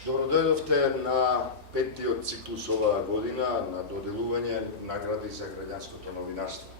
Добродојдовте на петтиот циклус оваа година на доделување награди за граѓанското новинарство.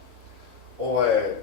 Ова е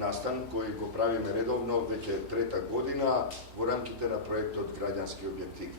настан кој го правиме редовно веќе трета година во рамките на проектот Граѓански објектив.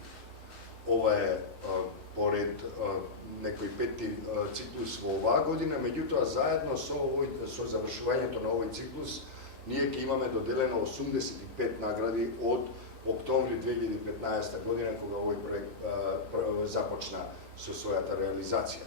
Ова е поред некој петти циклус во оваа година, меѓутоа заедно со завршувањето на овој циклус ние ќе имаме доделено 85 награди од октомври 2015 година, кога овој проект започна со својата реализација.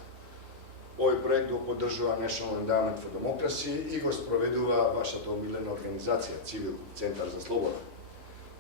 Овој проект го поддржува National Endowment for Democracy и го спроведува вашата омилена организација, Цивил Центар за слобода.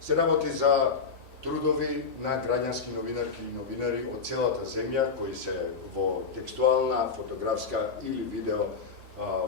Се работи за трудови на граѓански новинарки и новинари од целата земја, кои се во текстуална, фотографска или видео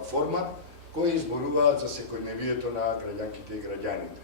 формат, кои изборуваат за секојдневието на граѓанките и граѓаните.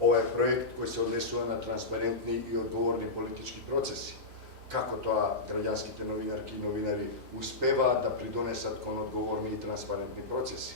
Ова е проект кој се однесува на транспарентни и одговорни политички процеси. Како тоа граѓанските новинарки и новинари успеваат да придонесат кон одговорни и транспарентни процеси?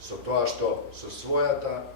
Со тоа што со својата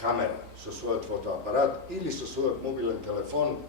камера, со својот фотоапарат или со својот мобилен телефон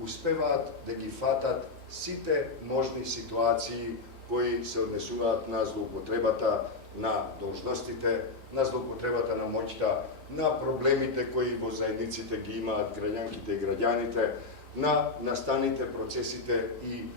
успеваат да ги фатат сите можни ситуации кои се однесуваат на злоупотребата на должностите, на злоупотребата на моќта, на проблемите кои во заедниците ги имаат граѓанките и граѓаните, на настаните процесите и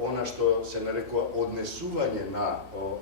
она што се нарекува однесување на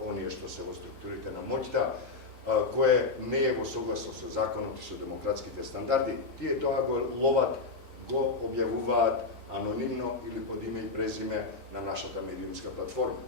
оние што се во структурите на моќта, кое не е во согласно со законот и со демократските стандарди. Тие тоа го ловат, го објавуваат анонимно или под име и презиме на нашата медиумска платформа.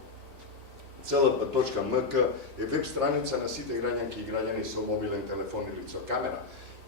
CLP.mk е веб страница на сите граѓанки и граѓани со мобилен телефон или со камера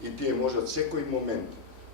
и тие можат секој момент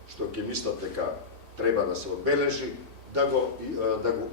што ќе мислат дека треба да се одбележи, да го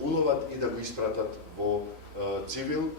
уловат и да го испратат во Цивил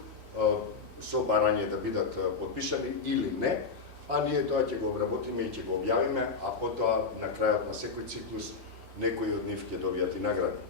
со барање да бидат подпишани или не, а ние тоа ќе го обработиме и ќе го објавиме, а потоа на крајот на секој циклус некои од нив ќе добијат и награди.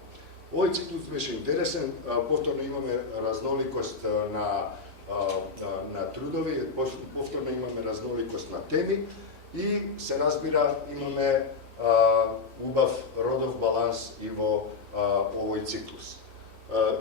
Овој циклус беше интересен, повторно имаме разноликост на трудови, повторно имаме разноликост на теми и се разбира имаме убав родов баланс и во овој циклус.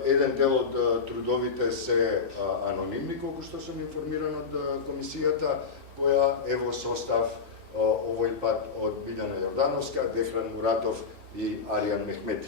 Еден дел од трудовите се анонимни, колку што сум информиран од комисијата, која е во состав овој пат од Билјана Јордановска, Дехран Муратов и Аријан Мехмети.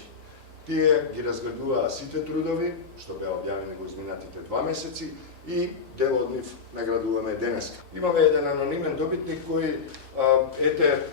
Тие ги разгледуваа сите трудови, што беа објавени во изминатите 2 месеци, и дел од нив наградуваме денеска. Имаме еден анонимен добитник кој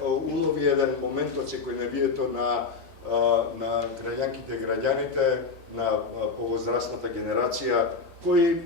улови еден момент од секојдневието на граѓанките и граѓаните, на повозрастната генерација, кои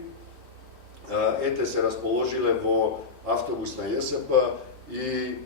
се расположиле во автобус на ЈСП и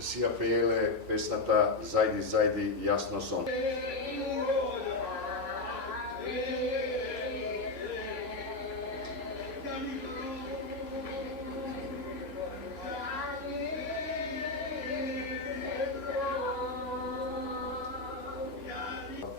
си ја пееле песната Зајди, зајди, јасно сон.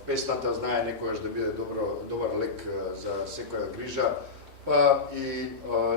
Песната знае некојаш да биде добар лек за секоја грижа, па и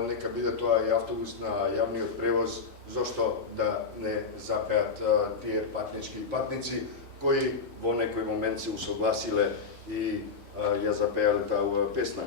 нека биде тоа и автобус на јавниот превоз, зошто да не запеат тие патнички и патници кои во некој момент се усогласиле и ја запеале таа песна.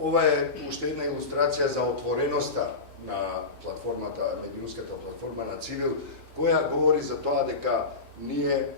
Ова е уште една илустрација за отвореноста на платформата, медиумската платформа на Цивил, која говори за тоа дека ние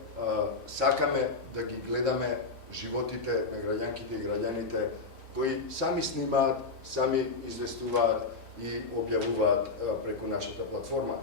сакаме да ги гледаме животите на граѓанките и граѓаните кои сами снимаат, сами известуваат и објавуваат преку нашата платформа.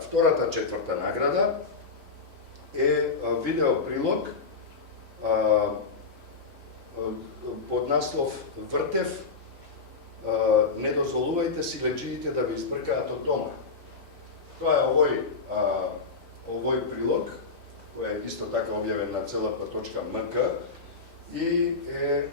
Втората четврта награда е видео прилог под наслов Вртев, не дозволувајте силеџиите да ви избркаат од дома. Тоа е овој прилог, кој е исто така објавен на CLP.mk и е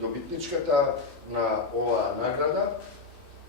добитничката на оваа награда,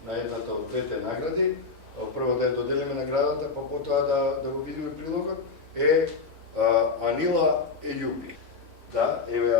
на едната од двете награди. Прво да ја доделиме наградата, па потоа да го видиме прилогот, е Анила Ејупи. Да, еве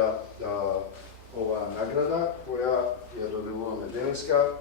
оваа награда која ја доделуваме денеска.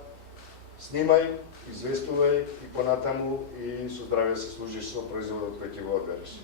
Снимај, известувај и понатаму и со здравје се служиш со производот кој ќе го одбереш.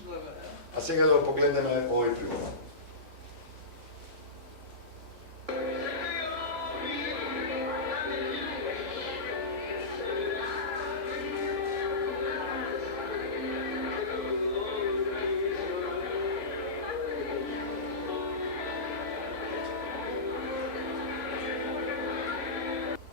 А сега да погледнеме овој прилог.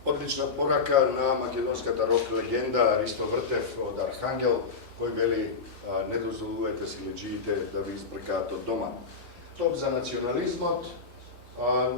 Одлична порака на македонската рок легенда Ристо Вртев од Архангел, кој вели не дозволувајте силеџиите да ви избркаат од дома. Топ за национализмот,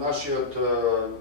нашиот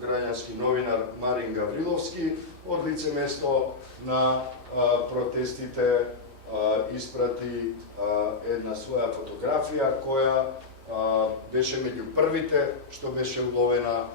граѓански новинар Марин Гавриловски од лице место на протестите испрати една своја фотографија која беше меѓу првите што беше уловена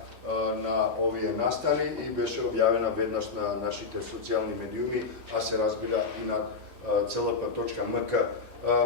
на овие настани и беше објавена веднаш на нашите социјални медиуми, а се разбира и на CLP.mk.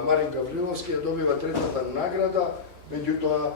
Марин Гавриловски ја добива третата награда, меѓутоа,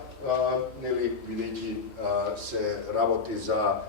бидејќи се работи за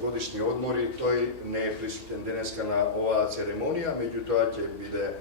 годишни одмори, тој не е присутен денеска на оваа церемонија, меѓутоа ќе биде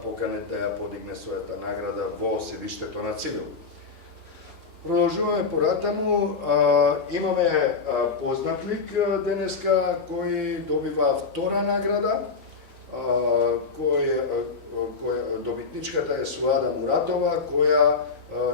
поканет да ја подигне својата награда во седиштето на Цивил. Продолжуваме поратаму, имаме познат лик денеска кој добива втора награда, добитничката е Суада Муратова, која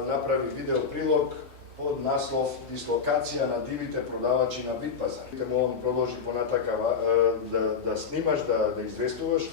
направи видео прилог под наслов "Дислокација на дивите продавачи на Битпазар". Те молам продолжи понатака да снимаш, да известуваш.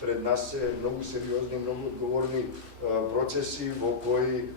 Пред нас се многу сериозни, многу одговорни процеси во кои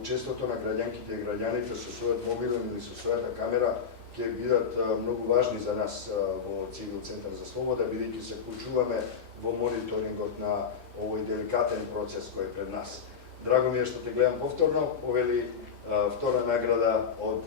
учеството на граѓанките и граѓаните со својот мобилен или со својата камера ќе бидат многу важни за нас во Цивил Центар за слобода, бидејќи се вклучуваме во мониторингот на овој деликатен процес кој е пред нас. Драго ми е што те гледам повторно, повели втора награда од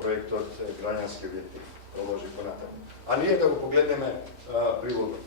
проектот Граѓански објектив. Продолжи понатаму. А ние да го погледнеме прилогот.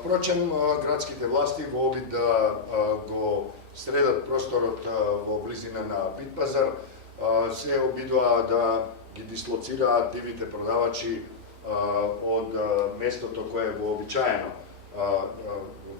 Впрочем, градските власти во обид да го средат просторот во близина на Битпазар, се обидуваа да ги дислоцираат дивите продавачи од местото кое е вообичаено.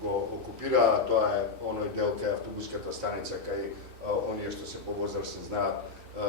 Го окупираа, тоа е оној дел кај автобуската станица, кај оние што се повозрасни знаат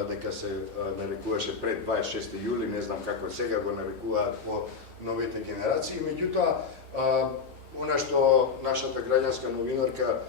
дека се нарекуваше пред 26 јули, не знам како сега го нарекуваат по новите генерации, меѓутоа она што нашата граѓанска новинарка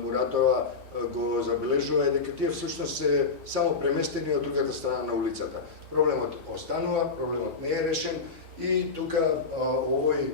Муратова го забележува е дека тие всушност се само преместени од другата страна на улицата. Проблемот останува, проблемот не е решен и тука овој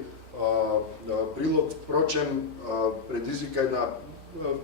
прилог, впрочем, предизвика една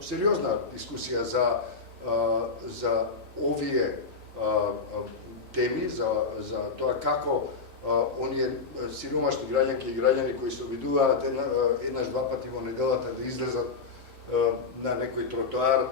сериозна дискусија за овие теми, за тоа како оние сиромашни граѓанки и граѓани кои се обидуваат еднаш-два пати во неделата да излезат на некој тротоар,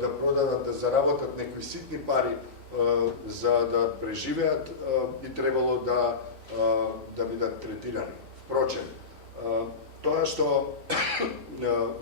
да продадат, да заработат некои ситни пари за да преживеат, би требало да бидат третирани. Впрочем, тоа што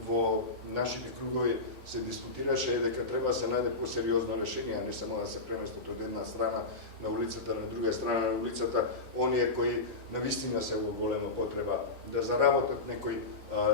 во нашите кругови се дискутираше е дека треба да се најде посериозно решение, а не само да се преместат од една страна на улицата на друга страна на улицата оние кои навистина се во голема потреба да заработат некој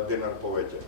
денар повеќе.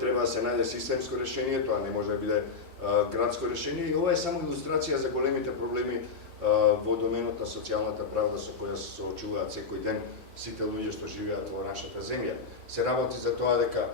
Треба да се најде системско решение, тоа не може да биде градско решение и ова е само илустрација за големите проблеми во доменот на социјалната правда со која се соочуваат секој ден сите луѓе што живеат во нашата земја. Се работи за тоа дека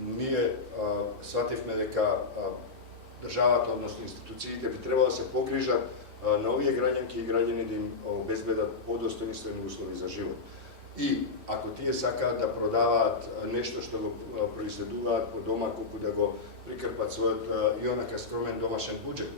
ние свативме дека државата, односно институциите, би требало да се погрижат на овие граѓанки и граѓани да им обезбедат подостојствени услови за живот. И ако тие сакаат да продаваат нешто што го произведуваат по дома, колку да го прикрпат својот и онака скромен домашен буџет,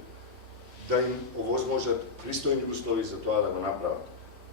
да им овозможат пристојни услови за тоа да го направат.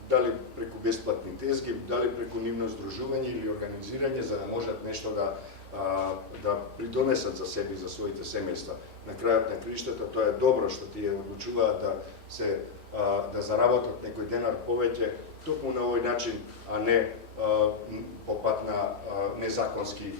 Дали преку бесплатни тезги, дали преку нивно здружување или организирање, за да можат нешто да придонесат за себе и за своите семејства. На крајот на криштата тоа е добро што тие одлучуваат да заработат некој денар повеќе токму на овој начин, а не по пат на незаконски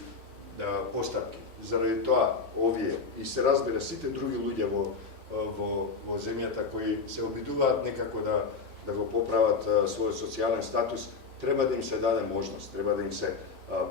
постапки. заради тоа овие и се разбира сите други луѓе во земјата кои се обидуваат некако да го поправат својот социјален статус, треба да им се даде можност, треба да им се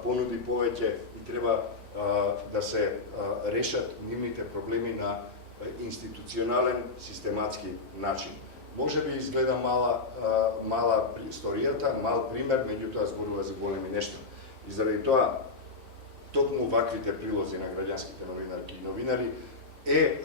понуди повеќе и треба да се решат нивните проблеми на институционален, систематски начин. Може би изгледа мала историјата, мал пример, меѓутоа зборува за големи нешта. И заради тоа, токму ваквите прилози на граѓанските новинарки и новинари е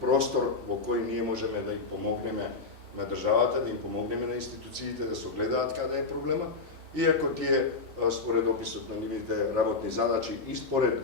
простор во кој ние можеме да им помогнеме на државата, да им помогнеме на институциите да се огледаат каде е проблема, иако тие според описот на нивните работни задачи и според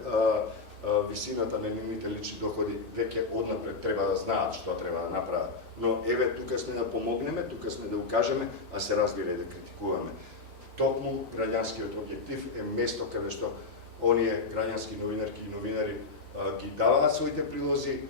висината на нивните лични доходи веќе однапред треба да знаат што треба да направат. Но еве тука сме да помогнеме, тука сме да укажеме, а се разбира и да критикуваме. Токму граѓанскиот објектив е место каде што оние граѓански новинарки и новинари ги даваат своите прилози,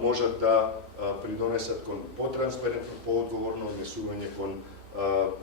можат да придонесат кон потранспарентно, поодговорно однесување кон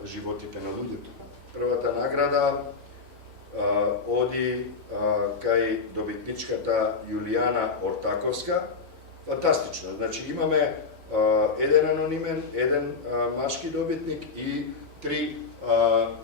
животите на луѓето. Првата награда оди кај добитничката Јулијана Ортаковска. Фантастично. Значи имаме еден анонимен, еден машки добитник и 3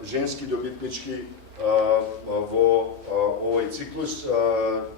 женски добитнички во овој циклус.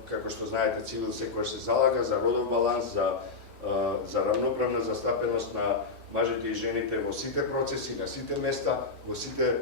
Како што знаете, Цивил секојаш се залага за родов баланс, за равноправна застапеност на мажите и жените во сите процеси, на сите места, во сите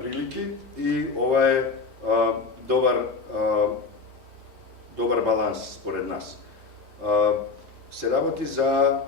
прилики, и ова е добар баланс според нас. Се работи за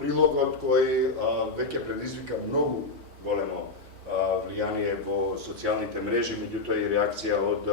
прилогот кој веќе предизвика многу големо влијание во социјалните мрежи, меѓутоа и реакција од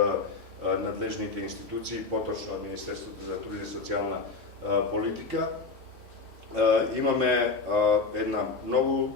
надлежните институции, поточно од Министерството за труд и социјална политика. Имаме една многу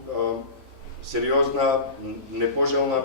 сериозна, непожелна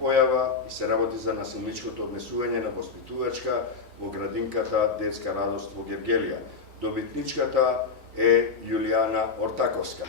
појава и се работи за насилничкото однесување на воспитувачка во градинката Детска радост во Гергелија. Добитничката е Јулијана Ортаковска.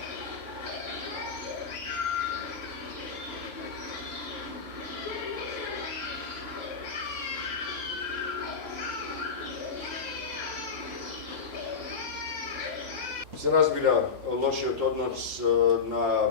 Се разбира, лошиот однос на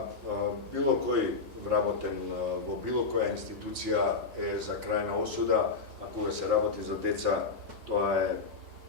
било кој вработен во било која институција е за крајна осуда, а кога се работи за деца, тоа е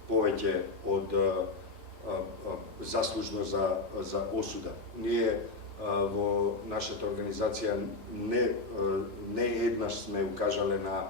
повеќе од заслужно за осуда. Ние во нашата организација не еднаш сме укажале на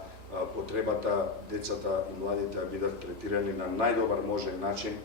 потребата децата и младите да бидат третирани на најдобар можен начин.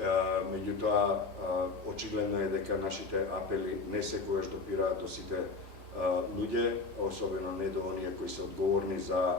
Меѓутоа, очигледно е дека нашите апели не секогаш допираат до сите луѓе, особено не до оние кои се одговорни за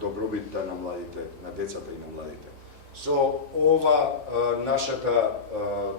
добробитта на младите, на децата и на младите. Со ова нашата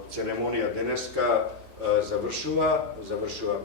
церемонија денеска завршува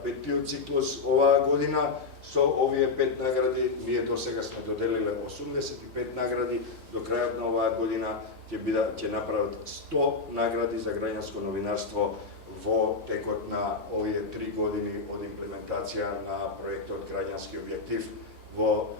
5-тиот циклус оваа година. Со овие 5 награди, ние досега сме доделиле 85 награди, до крајот на оваа година ќе направат 100 награди за граѓанско новинарство во текот на овие 3 години од имплементација на проектот Граѓански објектив. Во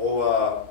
ова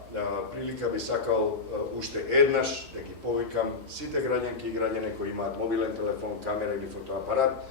прилика би сакал уште еднаш да ги повикам сите граѓанки и граѓани кои имаат мобилен телефон, камера или фотоапарат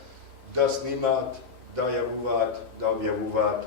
да снимаат, да јавуваат, да објавуваат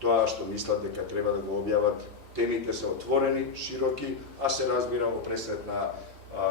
тоа што мислат дека треба да го објават. Темите се отворени, широки, а се разбира опресред на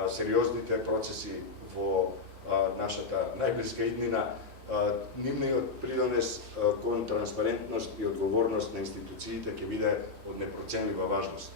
сериозните процеси во нашата најблиска иднина, нивниот придонес кон транспарентност и одговорност на институциите ќе биде од непроценлива важност.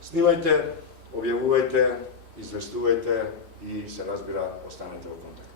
Снимајте, објавувајте, известувајте и се разбира, останете во контакт.